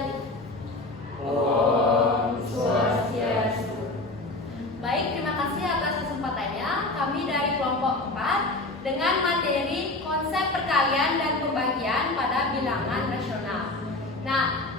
kembali. Om Swastiastu. Baik, terima kasih atas kesempatannya. Kami dari kelompok 4 dengan materi konsep perkalian dan pembagian pada bilangan rasional. Nah,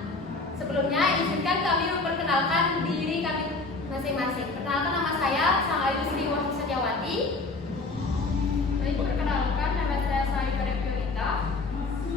sebelumnya izinkan kami memperkenalkan diri kami masing-masing. Perkenalkan, nama saya Sangayu Sri Wahyu Setiawati. Baik, perkenalkan nama saya Sarika Devyorita.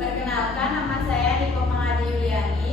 Perkenalkan, nama saya Niko Mangadi Yuliani.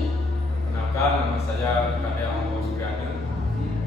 Perkenalkan, nama saya Kakek Ambo Suryani.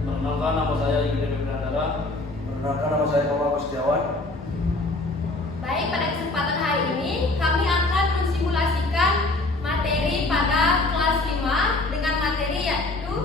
Perkenalkan, nama saya Igede Pranandara. Perkenalkan, nama saya Muhammad Setiawan. Baik, pada kesempatan hari ini kami akan mensimulasikan materi pada kelas 5 dengan materi yaitu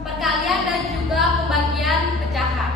perkalian dan juga pembagian pecahan.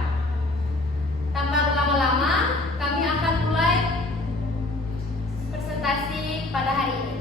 Tanpa berlama-lama, kami akan mulai presentasi pada hari ini.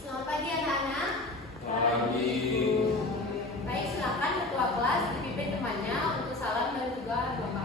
Selamat pagi anak-anak. Pagi. Baik, silakan ketua kelas dipimpin temannya untuk salam dan juga doa.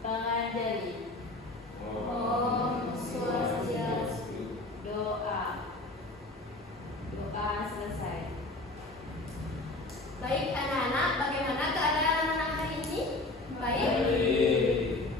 Mengajari. Om Swastiastu. Doa. Doa selesai. Baik anak-anak, bagaimana keadaan anak-anak hari ini? Baik.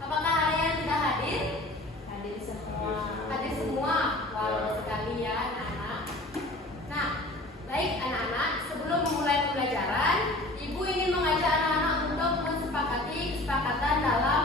Apakah ada yang tidak hadir? Hadir semua. Hadir semua. Wow, sekali ya anak-anak. Nah, baik anak-anak, sebelum memulai pembelajaran, Ibu ingin mengajak anak-anak untuk mensepakati kesepakatan dalam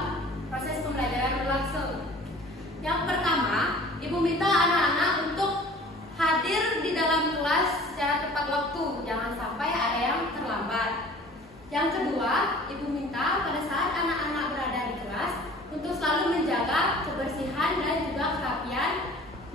proses pembelajaran berlangsung. Yang pertama, Ibu minta anak-anak untuk hadir di dalam kelas secara tepat waktu, jangan sampai ada yang terlambat. Yang kedua, Ibu minta pada saat anak-anak berada di kelas untuk selalu menjaga kebersihan dan juga kerapian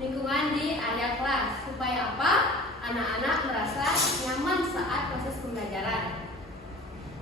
lingkungan di area kelas. Supaya apa? Anak-anak merasa nyaman saat proses pembelajaran.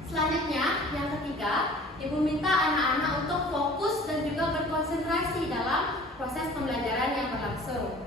Selanjutnya, yang ketiga, Ibu minta anak-anak untuk fokus dan juga berkonsentrasi dalam proses pembelajaran yang berlangsung.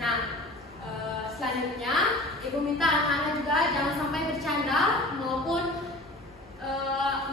Nah, selanjutnya, Ibu minta anak-anak juga jangan sampai bercanda maupun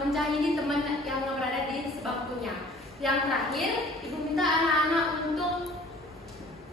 mencahiyi teman yang berada di sebangkunya. Yang terakhir, Ibu minta anak-anak untuk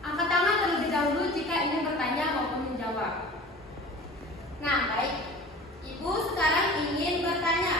angkat tangan terlebih dahulu jika ingin bertanya maupun menjawab. Nah, baik. Ibu sekarang ingin bertanya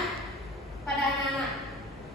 pada anak-anak.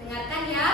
Dengarkan ya.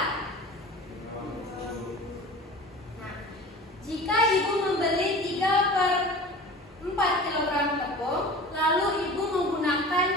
Nah, jika Ibu membeli 3/4 kg tepung, lalu Ibu menggunakan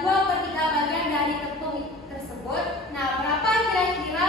2/3 bagian dari tepung tersebut. Nah, berapa kira-kira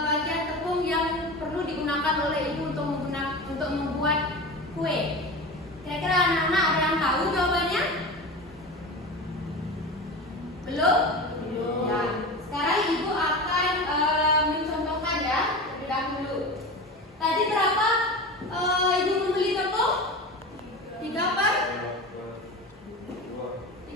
bagian tepung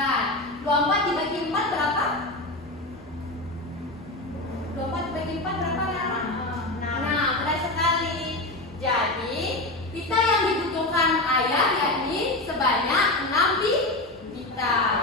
4. 24 dibagi 4 berapa? 24 dibagi 4 berapa anak-anak? Nah, benar sekali. Jadi, kita yang dibutuhkan ayah yakni sebanyak 6 gitar.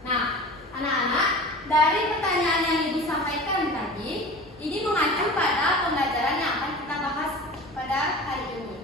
Nah, anak-anak, dari pertanyaan yang Ibu sampaikan tadi, ini mengacu pada pembelajaran yang akan kita bahas pada hari ini.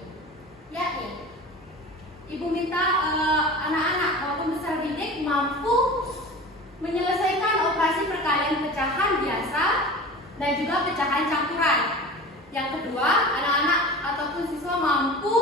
Yakni, Ibu minta anak-anak maupun peserta didik mampu menyelesaikan operasi perkalian pecahan biasa dan juga pecahan campuran. Yang kedua, anak-anak ataupun siswa mampu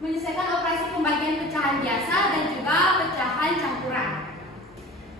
menyelesaikan operasi pembagian pecahan biasa dan juga pecahan campuran.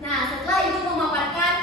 Nah, setelah Ibu memaparkan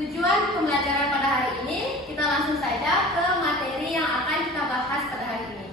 tujuan pembelajaran pada hari ini, kita langsung saja ke materi yang akan kita bahas pada hari ini.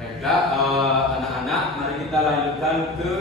Baiklah, anak-anak, mari kita lanjutkan ke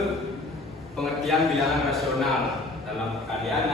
pengertian bilangan rasional. Dalam perkalian,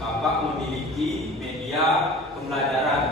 Bapak memiliki media pembelajaran,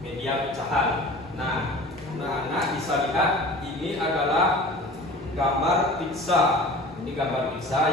media pecahan. Nah, anak-anak bisa lihat ini adalah gambar pizza. Ini gambar pizza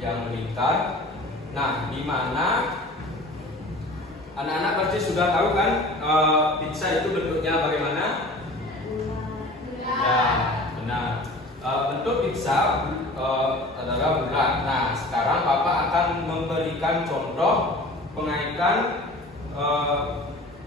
yang melingkar. Nah, di mana anak-anak pasti sudah tahu kan pizza itu bentuknya bagaimana? Ya, benar. Bentuk pizza adalah bulat. Nah, sekarang Bapak akan memberikan contoh pengaitan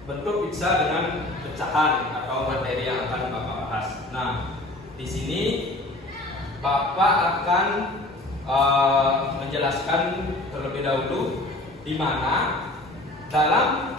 bentuk pizza dengan pecahan atau materi yang akan Bapak bahas. Nah, di sini Bapak akan menjelaskan terlebih dahulu di mana dalam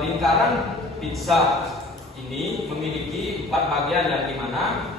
lingkaran pizza ini memiliki 4 bagian, yang dimana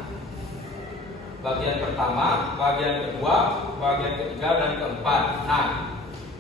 bagian pertama, bagian kedua, bagian ketiga, dan keempat. Nah,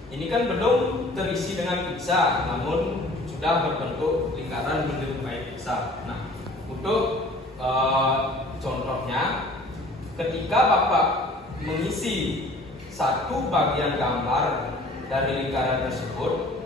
ini kan belum terisi dengan pizza, namun sudah berbentuk lingkaran menyerupai pizza. Nah, untuk contohnya, ketika Bapak mengisi satu bagian gambar dari lingkaran tersebut,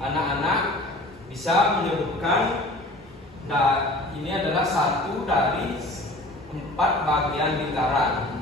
anak-anak bisa menyebutkan ini adalah satu dari 4 bagian lingkaran.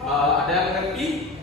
Ada yang mengerti?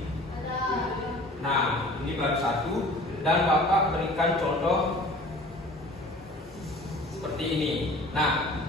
Nah, ini baru satu, dan Bapak berikan contoh seperti ini. Nah,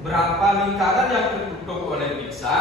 berapa lingkaran yang tertutup oleh pizza?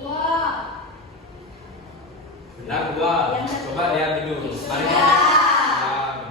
2. Benar, 2. Coba lihat dulu. Mari.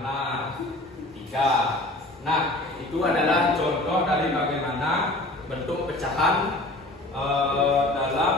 Benar. 3. Nah, itu adalah contoh dari bagaimana bentuk pecahan dalam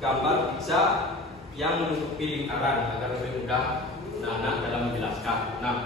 gambar pizza yang menutupi lingkaran agar lebih mudah anak-anak dalam menjelaskan. Nah,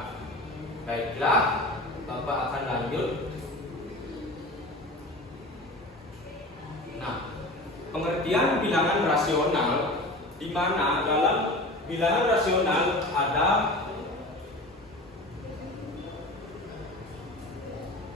baiklah, Bapak akan lanjut. Nah, pengertian bilangan rasional, di mana dalam bilangan rasional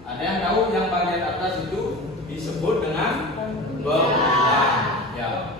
ada yang tahu yang bagian atas itu disebut dengan pembilang. Ya.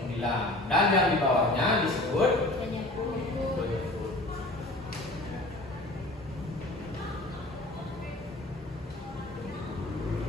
Pembilang. Dan yang di bawahnya disebut penyebut.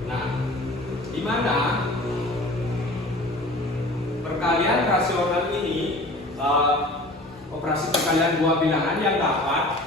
Nah, di mana perkalian rasional ini operasi perkalian dua bilangan yang dapat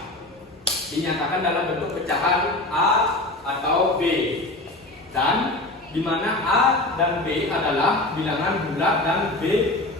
dinyatakan dalam bentuk pecahan A atau B, dan di mana A dan B adalah bilangan bulat dan B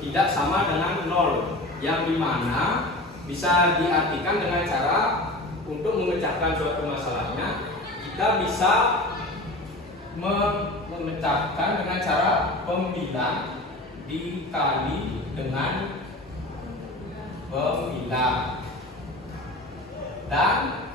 tidak sama dengan 0, yang dimana bisa diartikan dengan cara untuk memecahkan suatu masalahnya kita bisa memecahkan dengan cara pembilang dikali dengan pembilang dan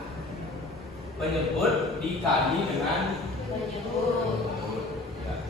penyebut dikali dengan penyebut. Ya.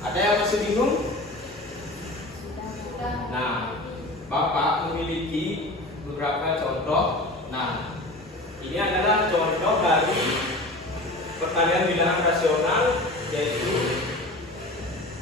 Ada yang masih bingung? Nah, Bapak memiliki beberapa contoh. Nah, ini adalah contoh dari perkalian bilangan rasional, yaitu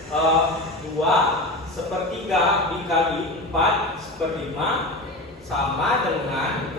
2/3 dikali 4/5 sama dengan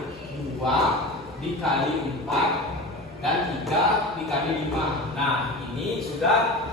2 dikali 4 dan 3 dikali 5. Nah, ini sudah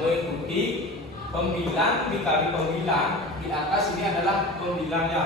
mengikuti pembilang dikali pembilang. Di atas ini adalah pembilang ya.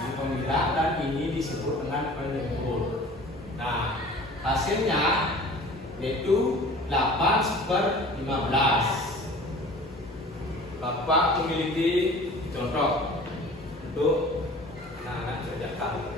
Ini pembilang dan ini disebut dengan penyebut. Nah, hasilnya yaitu 8/15. Bapak memiliki contoh untuk anak-anak kerjakan.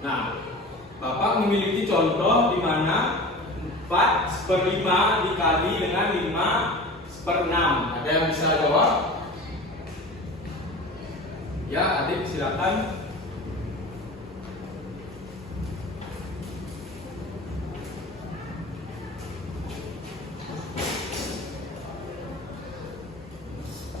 Nah, Bapak memiliki contoh di mana 4/5 dikali dengan 5/6. Ada yang bisa jawab? Ya, adik silakan.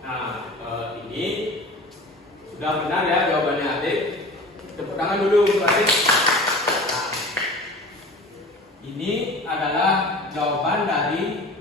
Nah, ini sudah benar ya jawabannya adik. Tepuk tangan dulu untuk adik. Nah, ini adalah jawaban dari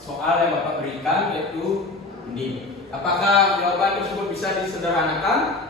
soal yang Bapak berikan, yaitu ini. Apakah jawaban tersebut bisa disederhanakan?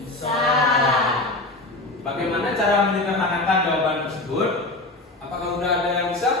Bisa. Bagaimana cara menyederhanakan jawaban tersebut? Apakah sudah ada yang bisa?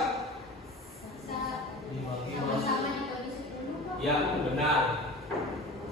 Sama-sama dibagi 10 Pak. Ya, benar.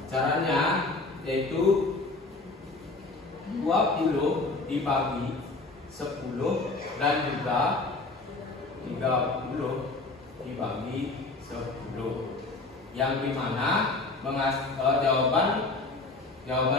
Caranya yaitu 20 dibagi 10 dan juga 30 dibagi 10. Yang dimana jawaban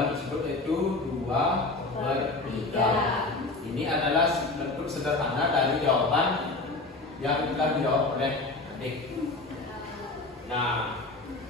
tersebut yaitu 2/3. Ini adalah bentuk sederhana dari jawaban yang telah dijawab oleh adik. Nah,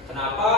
kenapa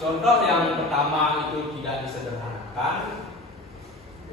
contoh yang pertama itu tidak disederhanakan?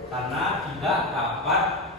Karena tidak dapat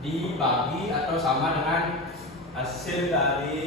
dibagi atau sama dengan hasil dari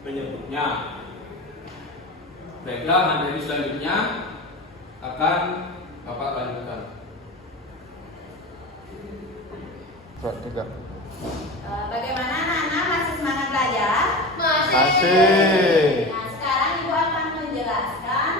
penyebutnya. Baiklah, materi selanjutnya akan Bapak lanjutkan. Bagaimana anak-anak, masih semangat belajar? Masih. Nah, sekarang Ibu akan menjelaskan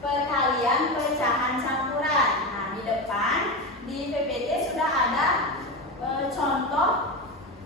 perkalian pecahan campuran. Nah, di depan di PPT sudah ada contoh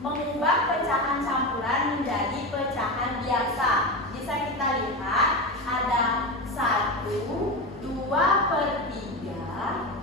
mengubah pecahan campuran menjadi pecahan biasa. Bisa kita lihat ada 1/2/3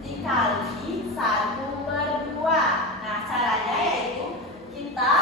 dikali 1/2. Nah, caranya yaitu kita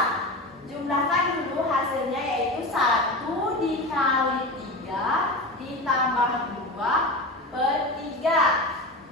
jumlahkan dulu hasilnya, yaitu 1 dikali 3 ditambah 2/3.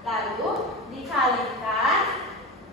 Lalu dikalikan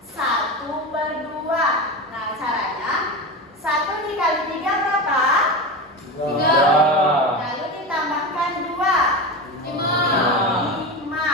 1/2. Nah, caranya 1 dikali 3 berapa? 3. Lalu ditambahkan 2. 5.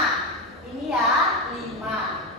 Ini ya, 5.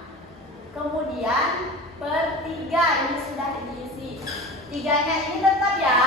Kemudian per 3, ini sudah diisi. 3-nya ini tetap ya.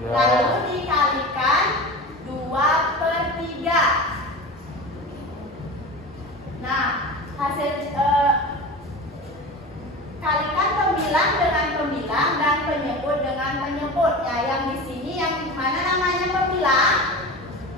Lalu dikalikan 2/3. Nah, hasil kalikan pembilang dengan pembilang dan penyebut dengan penyebut. Ya, yang di sini yang mana namanya pembilang?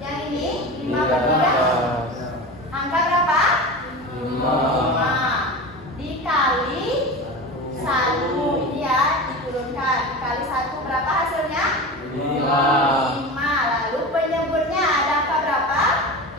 Yang ini 5/3. Angka berapa? 5. Dikali 1. Ini ya, diturunkan. Dikali 1 berapa hasilnya? 5. Lalu penyebutnya ada angka berapa?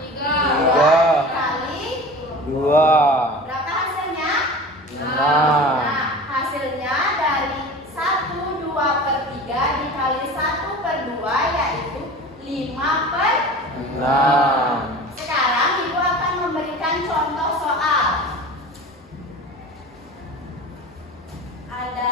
3. Dikali 2. berapa hasilnya? 5. Nah, hasilnya dari 1/2/3 dikali 1/2 yaitu 5/6. Sekarang Ibu akan memberikan contoh soal. Ada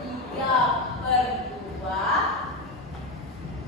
3/2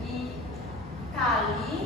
dikali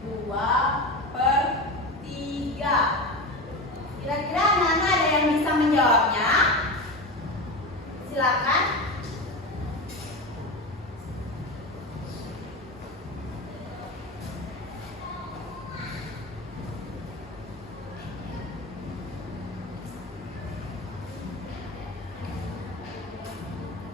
2/3. Kira-kira anak-anak ada yang bisa menjawabnya? Silakan.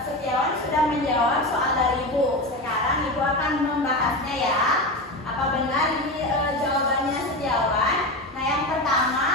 Setiawan sudah menjawab soal dari Ibu. Sekarang Ibu akan membahasnya ya. Apa benar ini jawabannya Setiawan? Nah, yang pertama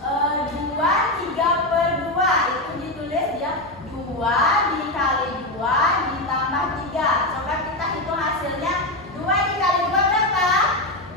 2/3/2 itu ditulis dia 2 dikali 2 ditambah 3. Coba kita hitung hasilnya. 2 dikali 2 berapa?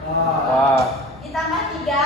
4. Ditambah 3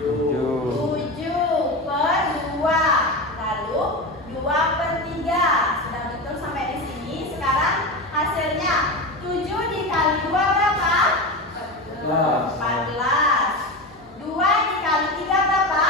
7. 7/2. Lalu 2/3. Sudah betul sampai di sini. Sekarang hasilnya 7 dikali 2 berapa? 14. 2 dikali 3 berapa?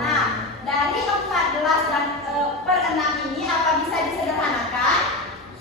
Nah, dari 14 dan per 6 ini apa bisa disederhanakan?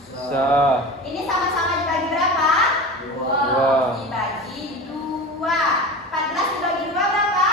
Bisa. Ini sama-sama dibagi berapa? 2. Dibagi 2. 14 dibagi 2 berapa?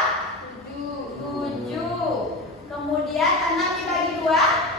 7. Kemudian 6 dibagi 2?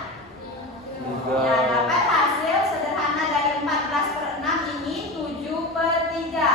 Ya, dapat hasil sederhana dari 14/6 ini 7/3.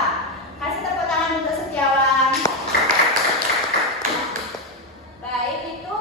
Kasih tepuk tangan untuk Setiawan. Baik, itu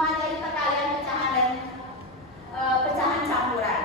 materi perkalian pecahan dan pecahan campuran.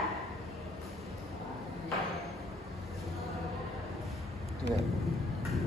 Ya.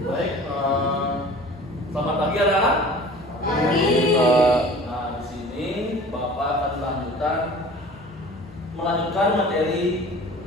Baik, selamat pagi anak-anak. Pagi. Nah, di sini Bapak akan melanjutkan materi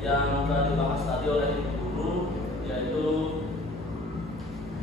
yang telah dibahas tadi oleh Ibu Guru, yaitu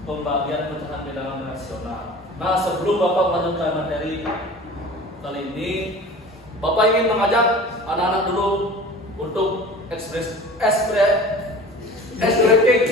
pembagian pecahan bilangan rasional. Nah, sebelum Bapak melanjutkan materi kali ini, Bapak ingin mengajak anak-anak dulu untuk breaking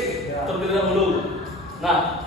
terlebih dahulu. Nah,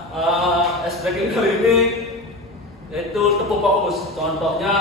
breaking kali ini yaitu tepuk fokus. Contohnya,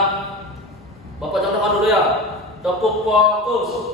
Bapak contohkan dulu ya. Tepuk fokus.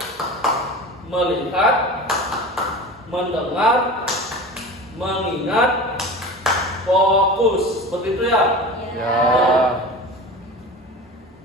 Melihat, mendengar, mengingat, fokus. Seperti itu ya. Ya.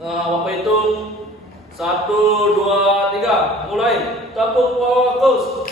Bapak hitung 1, 2, 3. Mulai. Tepuk fokus.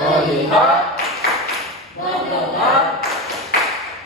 Melihat, mendengar,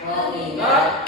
mengingat,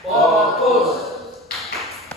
fokus.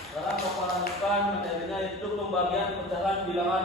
Sekarang Bapak lanjutkan materinya itu pembagian pecahan bilangan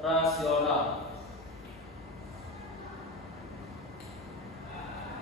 rasional.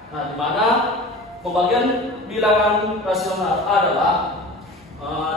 Nah, di mana pembagian bilangan rasional adalah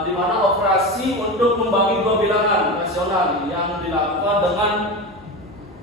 di mana operasi untuk membagi dua bilangan rasional yang dilakukan dengan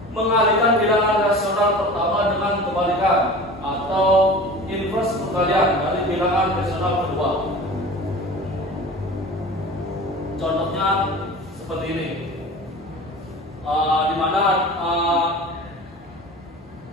mengalihkan bilangan rasional pertama dengan kebalikan atau inverse perkalian dari bilangan rasional kedua. Contohnya seperti ini, di mana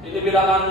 ini bilangan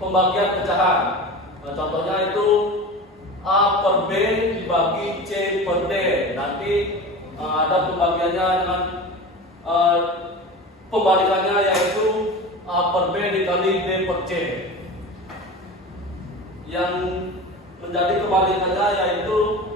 pembagian pecahan. Contohnya itu A per B dibagi C per D. Nanti ada pembagiannya dengan pembalikannya, yaitu A per B dikali D per C. Yang menjadi kebalikannya yaitu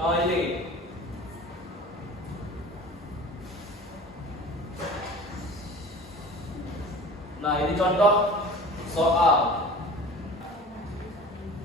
ini. Nah, ini contoh soal.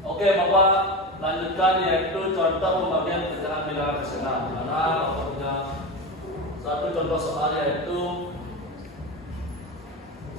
Oke, Bapak lanjutkan, yaitu contoh pembagian pecahan bilangan rasional. Karena Bapak punya satu contoh soal, yaitu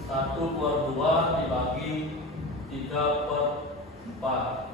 1/2 dibagi 3/4.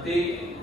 nanti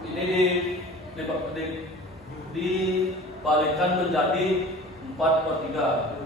ini dibalikkan menjadi 4/3.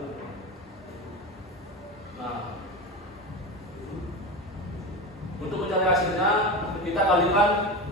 Nah, untuk mencari hasilnya kita kalikan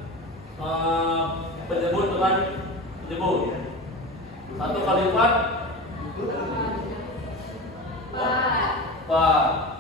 penyebut dengan penyebut. 1 kali 4 4.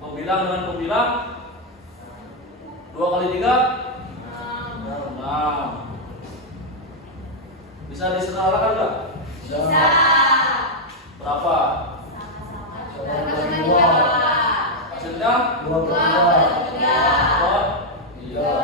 Pembilang dengan pembilang 2 kali 3 6. Bisa disederhanakan nggak? Bisa. Berapa? Sama-sama 3. Hasilnya 2/3. Oh, iya.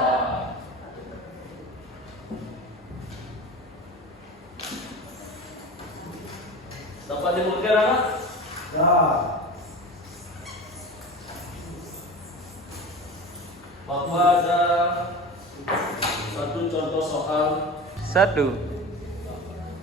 Dapat dibuktikan anak? Ya. Bapak ada satu contoh soal. 1.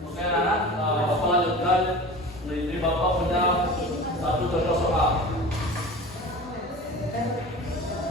Oke anak, Bapak lanjutkan. Ini Bapak punya satu contoh soal.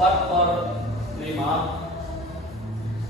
4/5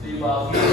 dibagi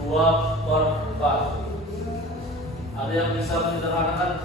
2/4. Ada yang bisa menyederhanakan?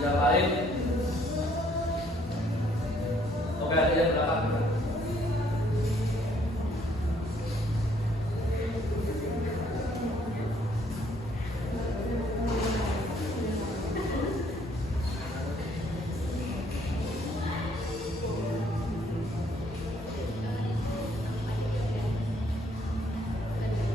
Yang lain? Oke, ada yang belakang.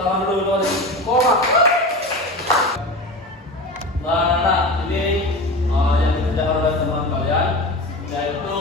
Tangan dulu kalau koma. Nah, ini yang dikerjakan oleh teman kalian, yaitu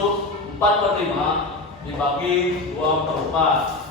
4/5 dibagi 2/4.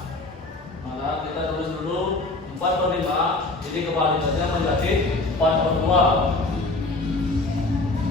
Maka kita tulis dulu 4/5, jadi kebalikannya menjadi 4/2.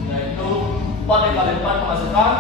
Yaitu 4 dikali 4 menghasilkan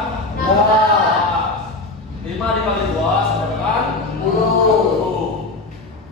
5 dikali 2 sama dengan 10.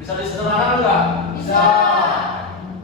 Bisa disederhanakan nggak? Bisa.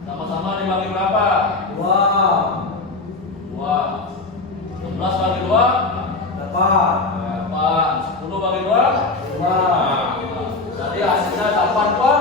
Sama-sama dibagi berapa? 2. 11 bagi 2 8. 10 bagi 2 5. jadi hasilnya 8/5.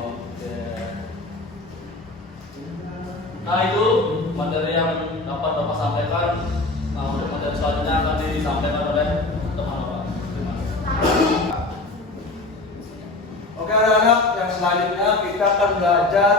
Oke. Nah itu materi yang dapat Bapak sampaikan. Nah untuk materi selanjutnya akan disampaikan oleh teman Bapak. Terima kasih. Oke anak-anak, yang selanjutnya kita akan belajar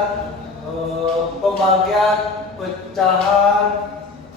pembagian pecahan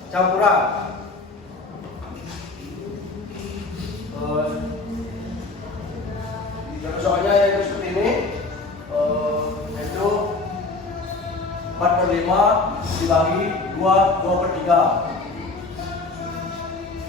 campuran. Soalnya yaitu seperti ini, yaitu 4/5 dibagi 2/3.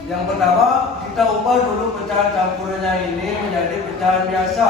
Yang pertama, kita ubah dulu pecahan campurannya ini menjadi pecahan biasa,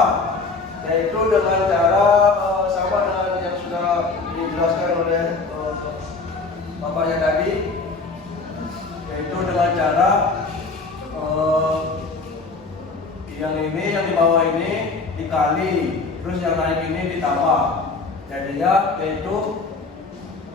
yaitu dengan cara sama dengan yang sudah dijelaskan oleh bapaknya tadi, yaitu dengan cara yang ini, yang di bawah ini dikali, terus yang naik ini ditambah, jadinya yaitu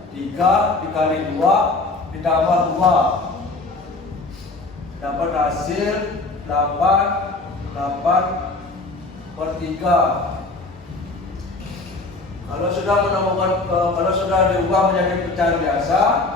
3 dikali 2 ditambah 2 dapat hasil 8/3. Kalau sudah menemukan, kalau sudah diubah menjadi pecahan biasa,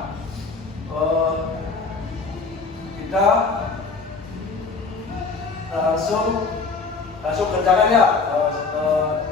kita langsung kerjakan ya.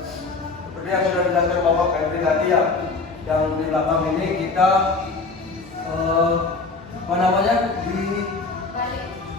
Seperti yang sudah dijelaskan Bapak Febri tadi ya, yang di belakang ini kita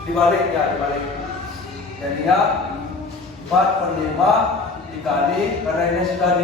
dibalik. Jadinya 4/5 dikali, karena ini sudah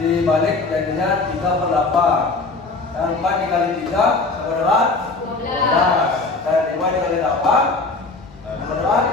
dibalik, jadinya 3/8. Dan 4 dikali 3 sama dengan 12. Dan 5 dikali 8 sama dengan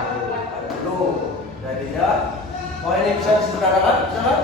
40. Jadinya, ini bisa disederhanakan, bisa kan?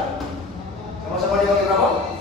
Sama-sama dibagi berapa?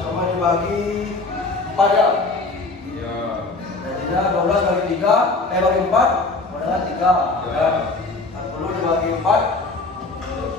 Sama dibagi 4 ya? Ya. Jadinya 12 bagi 3, bagi 4, sama dengan 3 Ya. 40 dibagi 4,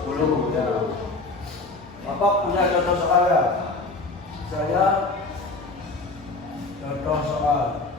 10 ya. Bapak punya contoh soal ya? Saya contoh soal.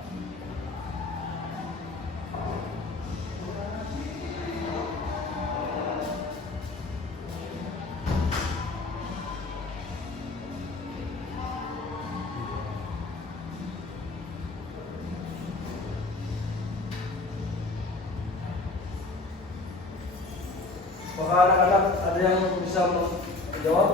Apakah anak-anak ada yang bisa menjawab?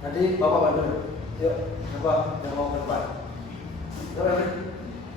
Nanti Bapak bantu. Yuk, coba yang mau ke depan. Yuk, David.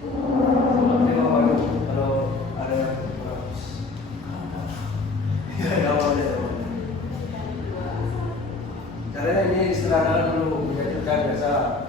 Nanti Bapak bantu kalau ada yang kurang. Ya, nggak boleh. Caranya ini istirahat dulu, menjadi kerjaan biasa.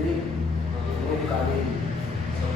Jadi ini dikali 10.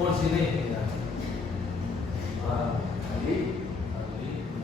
Oh, sini. Kali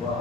2.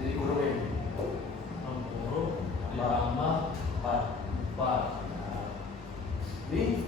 Jadi kurungin 60 ditambah 4. ini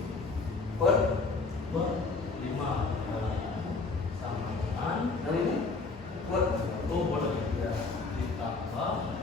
per 5 sama dengan yang ini per boleh ya. ditambah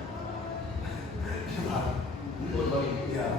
Bagi ya.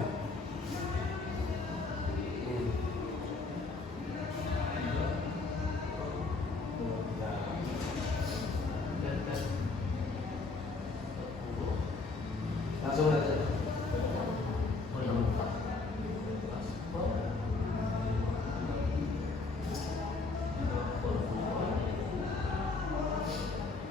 Langsung aja.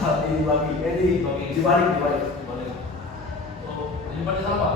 Nanti dibalik. Oh, ini pada siapa?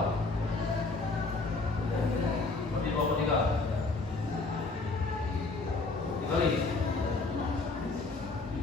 Berarti 23. Dikali 28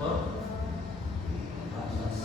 per 15.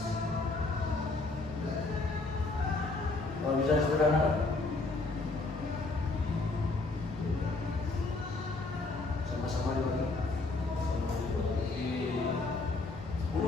Kalau bisa sederhana. Sama-sama dibagi. Bagi 10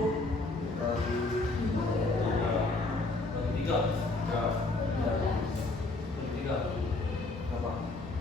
Bagi bagi 3. Ya. Bagi 3. Berapa?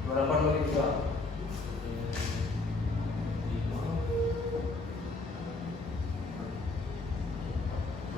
28 bagi 3.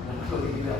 28 bagi 3.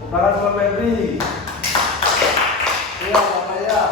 Bukaran Sobat Febri. Iya, Bapak ya.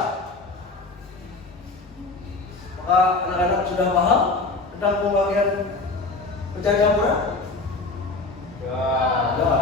Maka anak-anak sudah paham tentang pembagian pecahan campuran? Ya. Ya.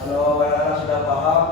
Kalau anak-anak sudah paham,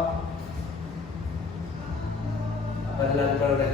apa dilakukan oleh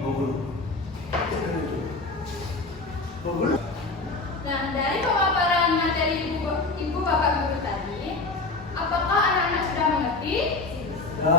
Bu Guru? Bu Guru? Nah, dari pemaparan materi Ibu Bapak Guru tadi, apakah anak-anak sudah mengerti? Ya.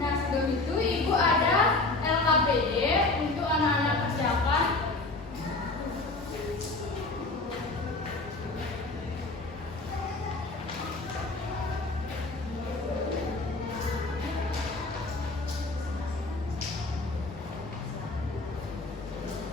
Nah, sebelum itu Ibu ada LKPD untuk anak-anak persiapan.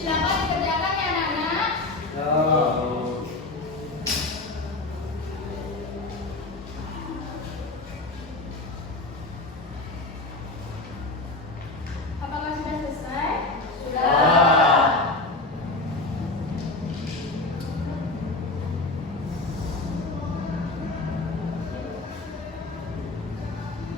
Silakan dikerjakan ya anak-anak. Ya.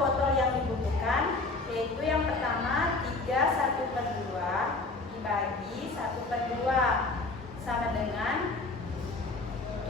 botol yang dibutuhkan, yaitu yang pertama 3/1/2 dibagi 1/2 sama dengan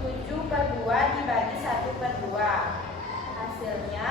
7/2 dibagi 1/2. Hasilnya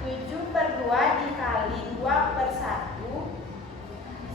7/2 dikali 2/1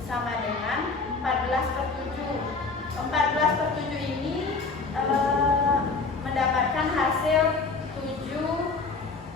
sama dengan 14/7. 14/7 ini mendapatkan hasil 7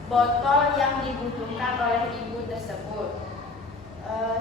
botol yang dibutuhkan oleh ibu tersebut.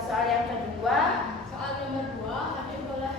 Soal yang kedua, Soal nomor 2, adik boleh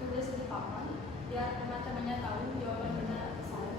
tulis di papan biar teman-temannya tahu jawaban benar atau salah.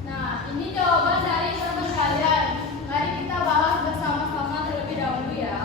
Nah, ini jawaban dari teman kalian. Mari kita bahas bersama-sama terlebih dahulu ya.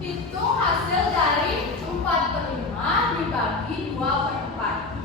Hitung hasil dari 4/5 dibagi 2/4.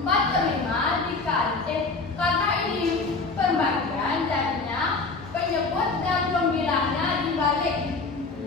4/5 dikali karena ini pembagian, jadinya penyebut dan pembilangnya dibalik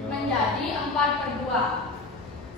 menjadi 4/2.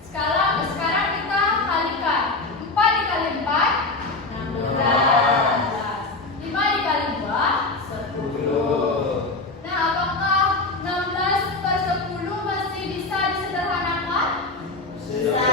Sekarang kita kalikan. 4 dikali 4 16. 5 dikali 2 10. Nah, apakah 16/10 masih bisa disederhanakan? bisa.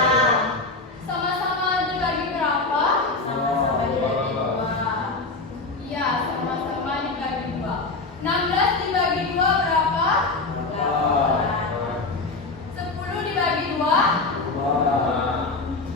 Sama-sama dibagi berapa? Sama-sama dibagi 2. Iya, sama-sama dibagi 2. 16 dibagi 2 berapa? 10 dibagi 2?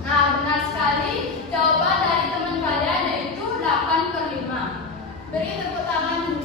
Nah, benar sekali. Jawaban dari teman kalian yaitu 8/5. Beri tepuk tangan dulu.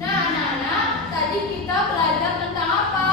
Nah, anak-anak, tadi kita belajar tentang apa?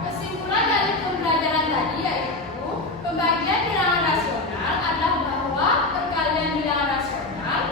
Kesimpulan dari pembelajaran tadi yaitu pembagian bilangan rasional adalah bahwa perkalian bilangan rasional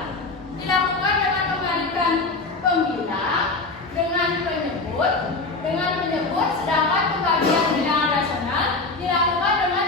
dilakukan dengan mengalikan pembilang dengan penyebut, sedangkan pembagian bilangan rasional dilakukan dengan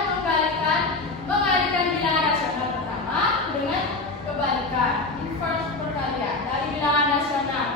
mengalikan bilangan rasional pertama dengan kebalikan, inverse perkalian dari bilangan rasional.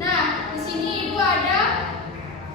Nah, di sini Ibu ada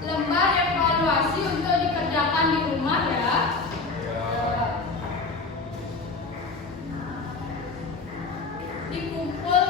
lembar evaluasi untuk dikerjakan di rumah ya. Dikumpul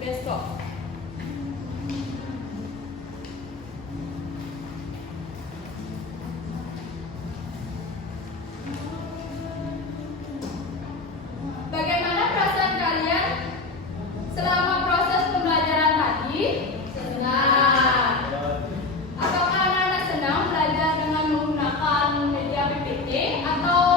besok.